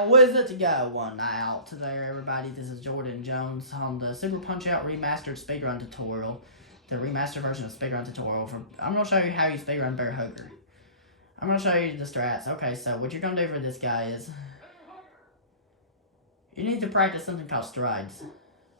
Now, with it to go one out there, everybody. This is Jordan Jones on the Super Punchout Remastered Speedrun tutorial. The remastered version of Speedrun tutorial. I'm going to show you how you speedrun Bear Hugger. I'm going to show you the strats. Okay, so what you're going to do for this guy is you need to practice something called strides,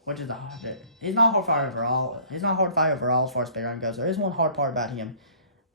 which is he's not hard to fight overall. He's not hard to fight overall as far as speedrun goes. There is one hard part about him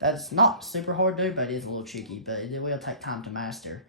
that's not super hard to do, but it is a little tricky. But it will take time to master.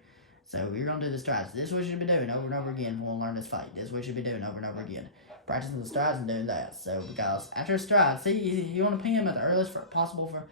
So you're going to do the strides. This is what you should be doing over and over again when we learn this fight. This is what you should be doing over and over again. Practicing the strides and doing that. So because after strides, see, you want to pin him at the earliest possible for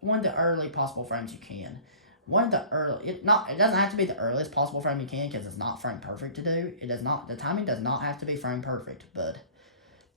one of the early possible frames you can. One of the early, it doesn't have to be the earliest possible frame you can because it's not frame perfect to do. It does not, the timing does not have to be frame perfect, but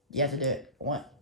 you have to do it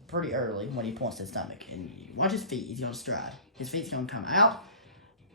pretty early when he points to his stomach. And watch his feet, he's going to stride. His feet's going to come out,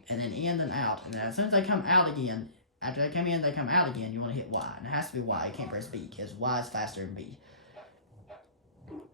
and then in and out. And then as soon as they come out again, after they come in, they come out again, you want to hit Y. And it has to be Y. You can't press B because Y is faster than B.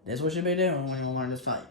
This is what you should be doing when you learn this fight.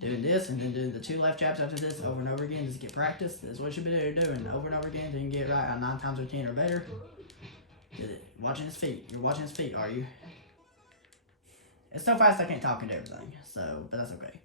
Doing this and then doing the 2 left jabs after this over and over again just to get practice. This is what you should be doing over and over again so you can get it right 9 times out of 10 or better. Watching his feet. You're watching his feet, are you? It's so fast I can't talk into everything. So, but that's okay.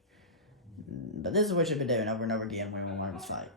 But this is what you should be doing over and over again when we learn this fight.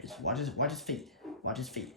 Just watch his feet. Watch his feet.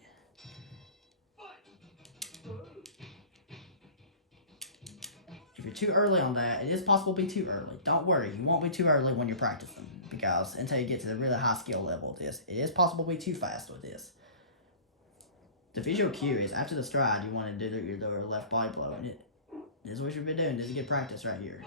If you're too early on that, it is possible to be too early. Don't worry, you won't be too early when you're practicing. Because until you get to the really high skill level of this, it is possible to be too fast with this. The visual cue is after the stride, you want to do your left body blow. And this is what you should be doing. This is good practice right here.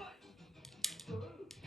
I'm going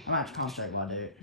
to have to concentrate while I do it.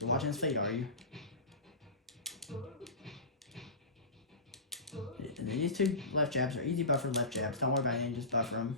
You're watching his feet, are you? And then these 2 left jabs are easy buffer left jabs. Don't worry about anything, just buffer them.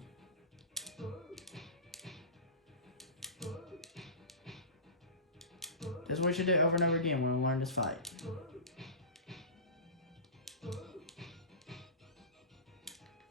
This is what you should do over and over again when we learn this fight.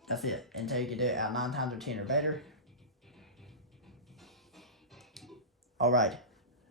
That's it. Until you can do it out 9 times or 10 or better. Alright.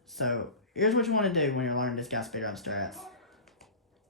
So, here's what you want to do when you're learning this guy's speedrun strats.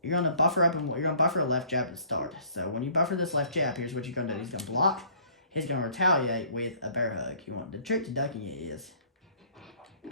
You're going to buffer up and you're going to buffer a left jab to start. So when you buffer this left jab, here's what you're going to do. He's going to block. He's going to retaliate with a bear hug. The trick to ducking it is,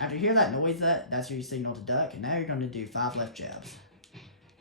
after you hear that noise, that's your signal to duck. And now you're going to do 5 left jabs.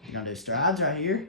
You're going to do strides right here.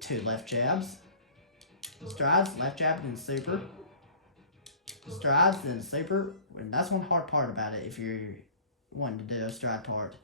2 left jabs. Strides, left jab, then super. Strides, then super. And that's one hard part about it if you're wanting to do a stride part.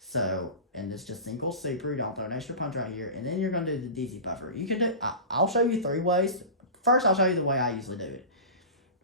So, and it's just single super, don't throw an extra punch right here, and then you're going to do the DZ buffer. You can do, I'll show you 3 ways. First, I'll show you the way I usually do it,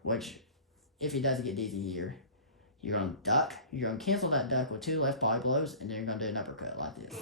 which, if he doesn't get DZ here, you're going to duck, you're going to cancel that duck with 2 left body blows, and then you're going to do an uppercut like this.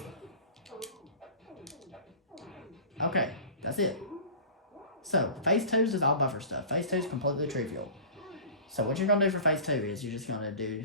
Okay, that's it. So, phase 2 is all buffer stuff. Phase 2 is completely trivial. So, what you're going to do for phase 2 is you're just going to do,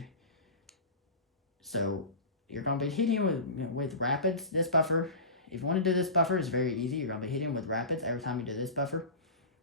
so, you're going to be hitting with rapids. This buffer, if you want to do this buffer, it's very easy. You're going to be hitting with rapids every time you do this buffer.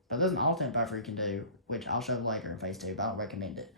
But there's an alternate buffer you can do, which I'll show later in phase 2, but I don't recommend it.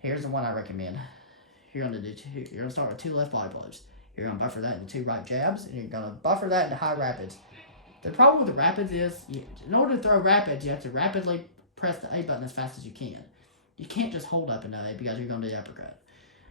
Here's the one I recommend. You're going to start with 2 left body blows. You're going to buffer that into 2 right jabs, and you're going to buffer that into high rapids. The problem with the rapids is, in order to throw rapids, you have to rapidly press the A button as fast as you can. You can't just hold up into A because you're going to do the uppercut.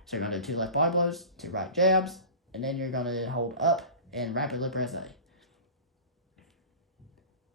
So you're going to do 2 left body blows, 2 right jabs, and then you're going to hold up and rapidly press A.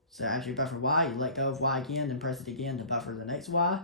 So after you buffer Y, you let go of Y again, then press it again to buffer the next Y.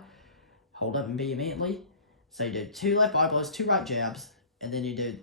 Hold up and B immediately. So you do 2 left body blows, 2 right jabs, and then you do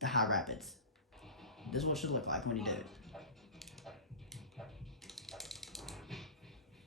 the high rapids. This is what it should look like when you do it.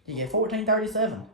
You get 14:37,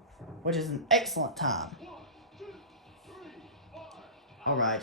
which is an excellent time. Alright.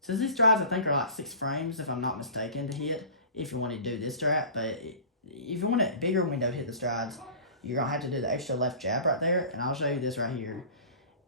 So these strides I think are like 6 frames if I'm not mistaken to hit if you want to do this strat, but if you want a bigger window to hit the strides, you're going to have to do the extra left jab right there, and I'll show you this right here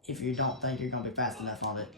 if you don't think you're going to be fast enough on it.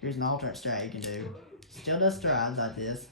Here's an alternate strat you can do. Still does strides like this.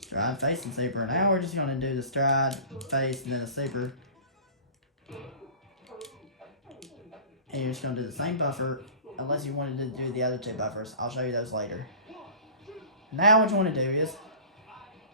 Stride, face, and super. And now we're just going to do the stride, face, and then a super. And you're just going to do the same buffer, unless you wanted to do the other 2 buffers. I'll show you those later. Now what you want to do is,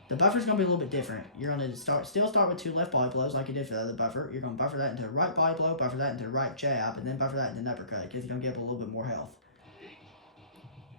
the buffer's going to be a little bit different. You're going to still start with 2 left body blows like you did for the other buffer. You're going to buffer that into a right body blow, buffer that into a right jab, and then buffer that into an uppercut because you're going to get up a little bit more health.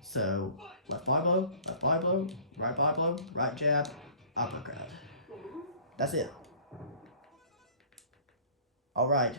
So, left body blow, right body blow, right jab, uppercut. That's it. Alright.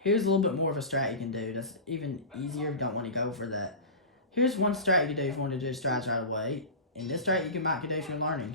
Here's a little bit more of a strat you can do. That's even easier if you don't want to go for that. Here's one strat you can do if you want to do strats right away. And this strat you might do if you're learning.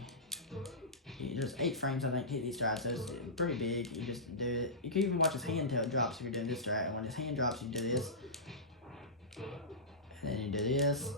There's 8 frames I think to hit these strats, so it's pretty big. You just do it. You can even watch his hand until it drops if you're doing this strat. And when his hand drops, you do this. And then you do this.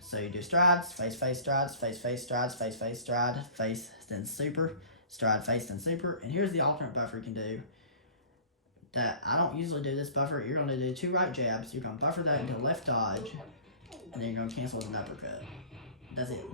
So you do strides, face, strides, face, strides, face, stride, face, then super, stride, face, then super. And here's the alternate buffer you can do. That I don't usually do this buffer. You're going to do 2 right jabs. You're going to buffer that into a left dodge. And then you're going to cancel with an uppercut. That's it.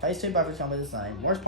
Phase 2 buffer is going to be the same. Worst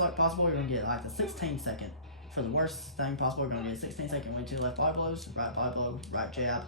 luck possible, you're going to get like the 16-second. For the worst thing possible, you're going to get 16-second with 2 left body blows, right body blow, right jab,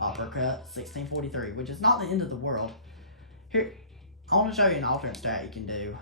uppercut, 16:43, which is not the end of the world. Here, I want to show you an alternate strat you can do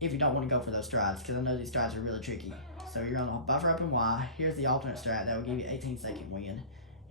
if you don't want to go for those strides, because I know these strides are really tricky. So you're going to buffer up in Y. Here's the alternate strat that will give you 18-second win.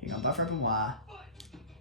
You're going to buffer up in Y.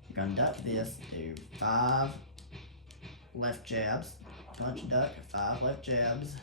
You're going to duck this, do 5 left jabs, punch, duck, 5 left jabs,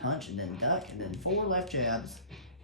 punch, and then duck, and then 4 left jabs,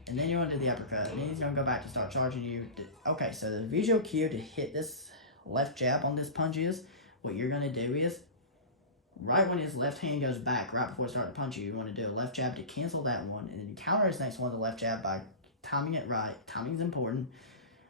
and then you want to do the uppercut, and then he's going to go back to start charging you. Okay, so the visual cue to hit this left jab on this punch is, what you're going to do is, right when his left hand goes back, right before it starts to punch you, you want to do a left jab to cancel that one, and then you counter his next one with a left jab by timing it right. Timing is important,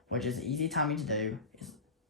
which is easy timing to do.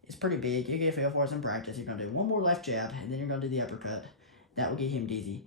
It's pretty big. You get a feel for it in practice. You're going to do 1 more left jab, and then you're going to do the uppercut. That will get him dizzy.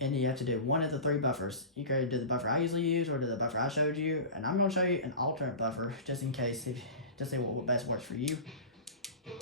And then you have to do 1 of the 3 buffers. You can either do the buffer I usually use or do the buffer I showed you. And I'm going to show you an alternate buffer just in case, to see what best works for you. What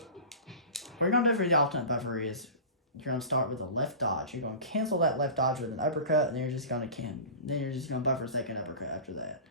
you're going to do for the alternate buffer is you're going to start with a left dodge. You're going to cancel that left dodge with an uppercut, and then you're just going to buffer a second uppercut after that.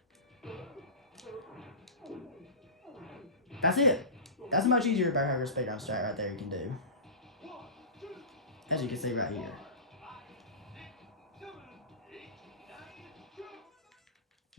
That's it. That's a much easier barrier speedrun strat right there you can do. As you can see right here.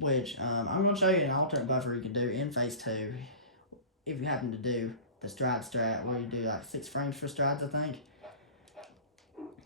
Which, I'm going to show you an alternate buffer you can do in phase 2. If you happen to do the stride strat, where you do like 6 frames for strides, I think.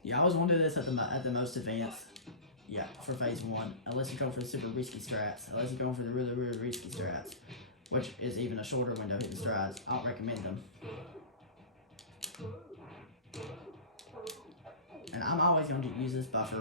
You always want to do this at the most advanced. Yeah, for phase 1. Unless you're going for the super risky strats. Unless you're going for the really, really risky strats. Which is even a shorter window hitting strides. I don't recommend them. And I'm always going to use this buffer.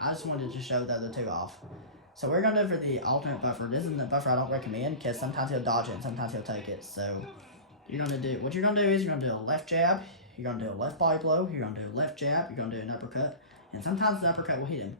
I just wanted to show the other 2 off. So we're going to do for the alternate buffer. This isn't the buffer I don't recommend because sometimes he'll dodge it and sometimes he'll take it. So you're going to do, what you're going to do is you're going to do a left jab. You're going to do a left body blow. You're going to do a left jab. You're going to do an uppercut. And sometimes the uppercut will hit him.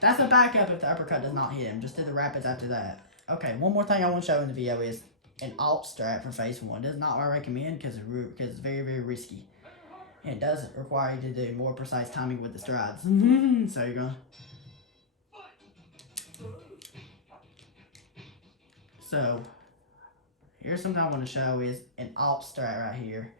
That's a backup if the uppercut does not hit him. Just do the rapids after that. Okay, one more thing I want to show in the video is an alt strat for phase 1. This is not what I recommend because it's very, very risky. And it does require you to do more precise timing with the strides. So you're going to... So, here's something I want to show is an alt strat right here.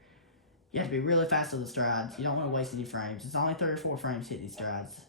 You have to be really fast with the strides. You don't want to waste any frames. It's only 3 or 4 frames to hit these strides.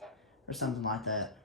Or something like that.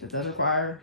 Does that require...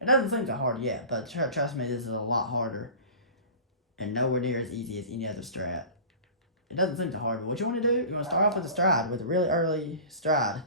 It doesn't seem that hard yet, but trust me, this is a lot harder. And nowhere near as easy as any other strat. It doesn't seem that hard, but what you want to do, you're going to start off with a stride, with a really early stride.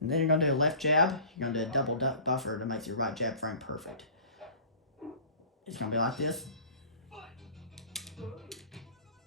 And then you're going to do a left jab. You're going to do a double duck buffer that makes your right jab frame perfect. It's going to be like this.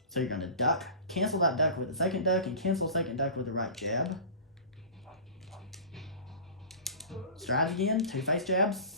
So you're going to duck. Cancel that duck with the second duck and cancel second duck with the right jab. Strides again. 2 face jabs.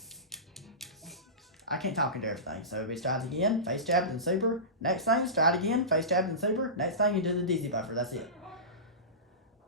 I can't talk into everything. So it'll be strides again. Face jabs and super. Next thing, stride again. Face jabs and super. Next thing, you do the dizzy buffer. That's it.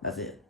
That's it.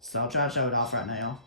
So I'll try to show it off right now.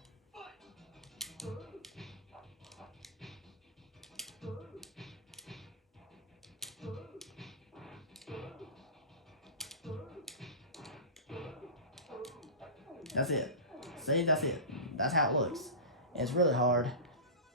That's it. See, that's it. That's how it looks. It's really hard.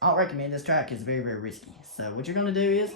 I don't recommend this track. It's very, very risky. So what you're going to do is,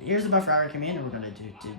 here's the buffer I recommend. And we're going to do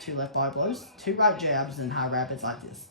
2 left body blows, 2 right jabs, and high rapids like this.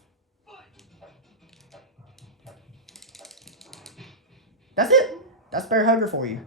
That's it. That's bear hugger for you.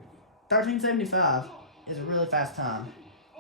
1375 is a really fast time.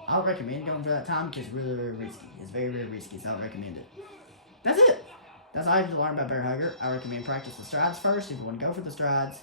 I don't recommend going for that time because it's really, really risky. It's very, very risky, so I don't recommend it. That's it. That's all you have to learn about bear hugger. I recommend practice the strides first if you want to go for the strides.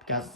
Because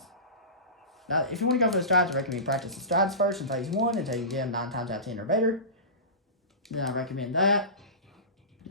if you want to go for the strides, I recommend practice the strides first in phase 1 until you get them 9 times out of 10 or better. Then I recommend that.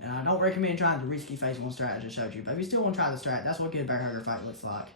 And I don't recommend trying the risky phase 1 strat I just showed you. But if you still want to try the strat, that's what good bear hugger fight looks like.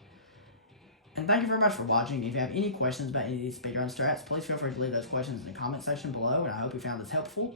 And thank you very much for watching. If you have any questions about any of these speedrun strats, please feel free to leave those questions in the comment section below, and I hope you found this helpful.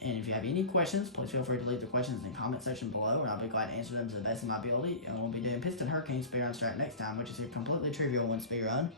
And if you have any questions, please feel free to leave the questions in the comment section below, and I'll be glad to answer them to the best of my ability. And we'll be doing Piston Hurricane speedrun strat next time, which is a completely trivial one speedrun.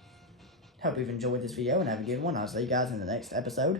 Hope you've enjoyed this video and have a good one. I'll see you guys in the next episode.